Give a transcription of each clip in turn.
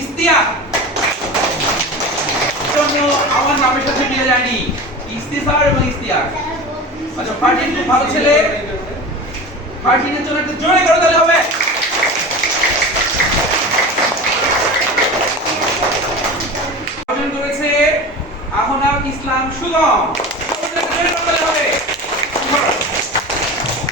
ইস্তিয়াক জন্য আমার নামের সাথে মিলে যায়নি, ইস্তিসার এবং ইস্তিয়াক। আচ্ছা, ফারদিন খুব ভালো ছেলে, ফারদিনের জন্য একটু জোরে করে দিলে হবে। অর্জন করেছে আহনাব ইসলাম সুগম, জোরে করে দিলে হবে।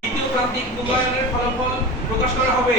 দ্বিতীয় প্রান্তিক মূল্যায়নের ফলাফল প্রকাশ করা হবে।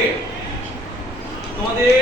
তোমাদের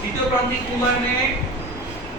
দ্বিতীয় প্রান্তিক মূল্যায়নে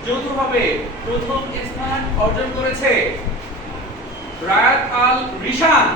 যৌথভাবে প্রথম স্থান অর্জন করেছে রায়াত আল রিশান,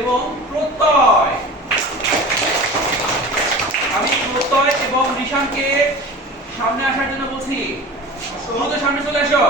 এবং প্রত্যয়। আমি প্রত্যয় এবং রিশানকে সামনে আসার জন্য বলছি, দ্রুত সামনে চলে এসো।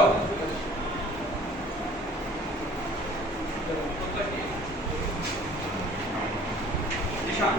রিশান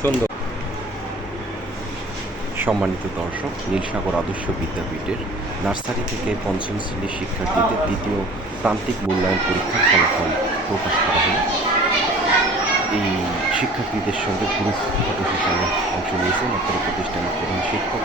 সুন্দর। সম্মানিত দর্শক, নীলসাগর আদর্শ বিদ্যাপীঠের নার্সারি থেকে পঞ্চম শ্রেণীর শিক্ষার্থীদের দ্বিতীয় প্রান্তিক মূল্যায়ন পরীক্ষার ফলাফল প্রকাশ করা হলো। এই শিক্ষার্থীদের সঙ্গে গ্রুপ ফটো সেশনে অংশ নিয়েছেন আপনার প্রতিষ্ঠানের প্রধান শিক্ষক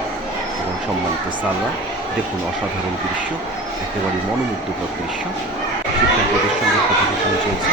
এবং সম্মানিত স্যাররা। দেখুন, অসাধারণ দৃশ্য, একেবারে মনোমুগ্ধকর দৃশ্য। শিক্ষার্থীদের সঙ্গে ফটো সেশন চলছে।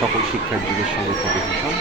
সকল শিক্ষার্থীদের সঙ্গে ফটো সেশন।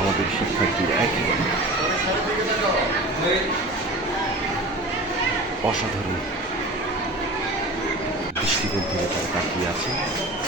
আমাদের শিক্ষার্থীরা একেবারে অসাধারণ দৃষ্টিকোণ থেকে তারা তাকিয়ে আছে,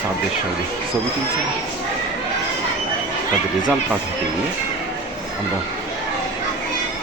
স্যারদের সঙ্গে ছবি তুলছে। তাদের রেজাল্ট কার্ড হাতে নিয়ে আমরা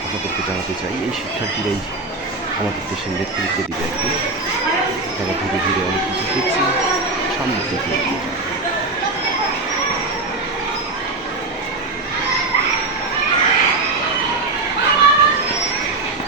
আপনাদেরকে জানাতে চাই, এই শিক্ষার্থীরাই আমাদের দেশের নেতৃত্ব দিবে একদিন। তারা ধীরে ধীরে অনেক কিছু শিখছে, সামনের দিকে এগিয়ে যাবে।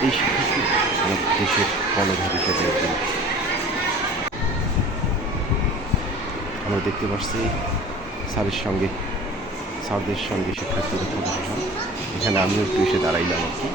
এই শিক্ষার্থী আমাদের দেশের কর্ণধার হিসেবে একজন। আমরা দেখতে পাচ্ছি স্যারদের সঙ্গে শিক্ষার্থীরা ফটো সেশন। এখানে আমিও একটু এসে দাঁড়াইলাম আর কি।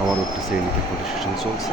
আমারও একটু শ্রেণীতে ফটো সেশন চলছে।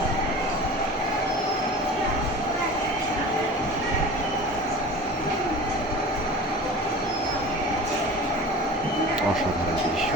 অসাধারণ দৃশ্য।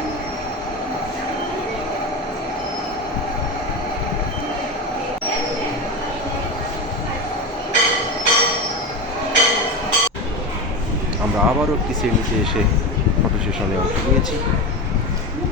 আমরা আবারও একটি শ্রেণীতে এসে ফটো সেশনে অংশ নিয়েছি।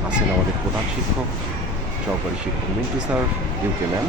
আছেন আমাদের প্রধান শিক্ষক, সহকারী শিক্ষক মিন্টু স্যার, ইউকে ম্যাম।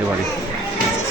এবারে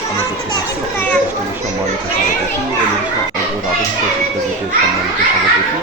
আমরা করতে যাচ্ছি প্রতিষ্ঠানের সম্মানিত সভাপতি এবং নীলসাগর আদর্শ বিদ্যাপীঠের সম্মানিত সভাপতি,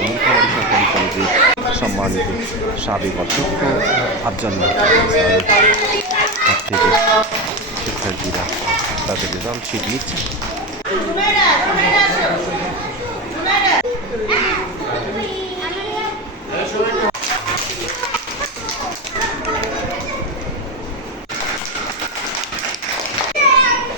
নীলফামারী সরকারি কলেজের সম্মানিত সাবেক অধ্যক্ষ আফজাল স্যারের কাছ থেকে শিক্ষার্থীরা তাদের রেজাল্ট শিট নিচ্ছে।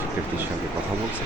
শিক্ষার্থীর সঙ্গে কথা বলছে।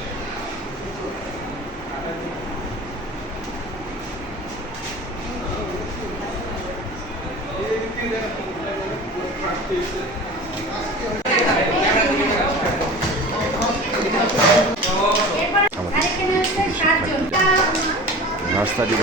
নার্সারি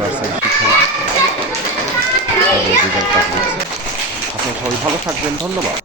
নার্সারি শিক্ষা আপনারা সবাই ভালো থাকবেন। ধন্যবাদ।